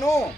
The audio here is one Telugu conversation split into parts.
ఉన్నాను,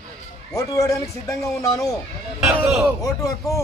ఓటు వేయడానికి సిద్ధంగా ఉన్నాను. ఓటు హక్కు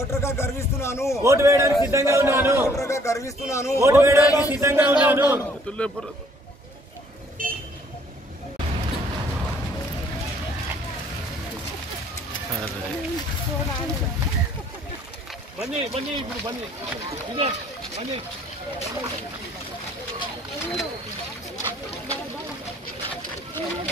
ఓటర్గా గర్విస్తున్నాను. ఓటు వేయడానికి సిద్ధంగా ఉన్నాను. ఓటర్గా గర్విస్తున్నాను. ఓటు వేయడానికి సిద్ధంగా ఉన్నాను. బన్నీ ఇప్పుడు బన్నీ బన్నీ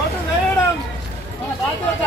ఓటు వేయడం బాధ్యత.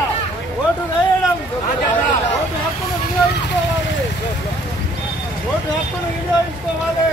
ఓటు వేయడం ఓటు హక్కును వినియోగించుకోవాలి. ఓటు హక్కును వినియోగించుకోవాలి.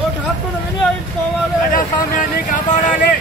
ఓటు హక్కును వినియోగించుకోవాలి. ప్రజాస్వామ్యాన్ని కాపాడాలి.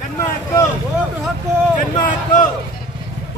జన్మ హక్కు. ఓటు హక్కు. జన్మ హక్కు.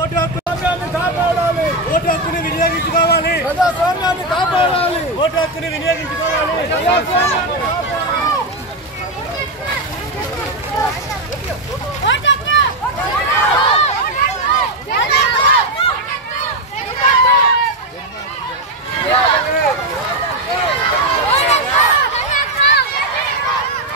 ఓటు హక్కుని కాపాడాలి. ఓటు హక్కుని వినియోగించుకోవాలి. ప్రజాస్వామ్యాన్ని కాపాడాలి. ఓటు హక్కుని వినియోగించుకోవాలి. ప్రజాస్వామ్యాన్ని కాపాడాలి.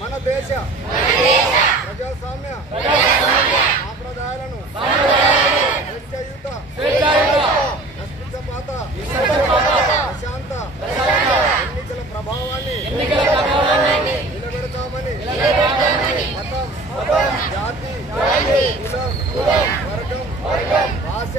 మన దేశ ప్రజాస్వామ్య సాంప్రదాయాలను స్వేచ్ఛాయుత నిష్పక్షపాత ప్రశాంత ఎన్నికల ప్రభావాన్ని నిలబెడతామని మతం, జాతి, కులం, వర్గం, భాష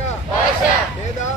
లేదా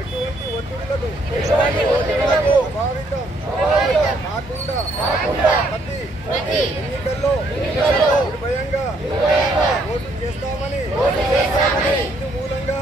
ఎటువంటి ఒత్తిడులకు ప్రభావితం కాకుండా ప్రతి ఎన్నికల్లో నిర్భయంగా ఓటు చేస్తామని ఇందు మూలంగా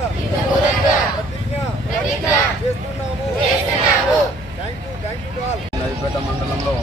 ప్రతిజ్ఞ చేస్తున్నాము. Thank you all. నవీపేట మండలంలో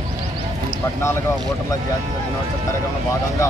ఈ 14వ ఓటర్ల జాతీయ దినోత్సవ కార్యక్రమంలో భాగంగా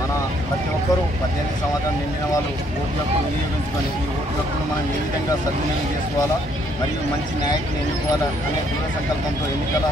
మన ప్రతి ఒక్కరూ 18 సంవత్సరాలు నిండిన వాళ్ళు ఓటు హక్కును వినియోగించుకొని ఈ ఓటు హక్కును మనం ఏ విధంగా సద్వినియోగం చేసుకోవాలా మరియు మంచి నాయకుని ఎన్నుకోవాలా అనే దృఢ సంకల్పంతో ఎన్నికల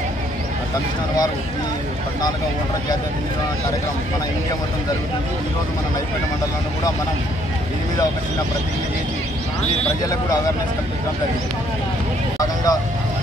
కమిషనర్ వారు ఈ 14వ ఓటర్ల జాతీయ దినోత్సవ కార్యక్రమం మన ఇండియా మొత్తం జరుగుతుంది. ఈరోజు మన నవీపేట మండలంలో కూడా మనం దీని మీద ఒక చిన్న ప్రతిజ్ఞ చేసి ఇది ప్రజలకు కూడా అవేర్నెస్ కల్పించడం జరిగింది. భాగంగా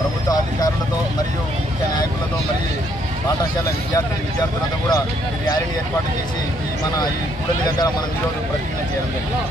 ప్రభుత్వ అధికారులతో మరియు ముఖ్య నాయకులతో మరియు పాఠశాల విద్యార్థులతో కూడా ర్యాలీని ఏర్పాటు చేసి ఈ మన ఈ కూడలి దగ్గర మనం ఈరోజు ప్రతిజ్ఞ చేయడం జరిగింది.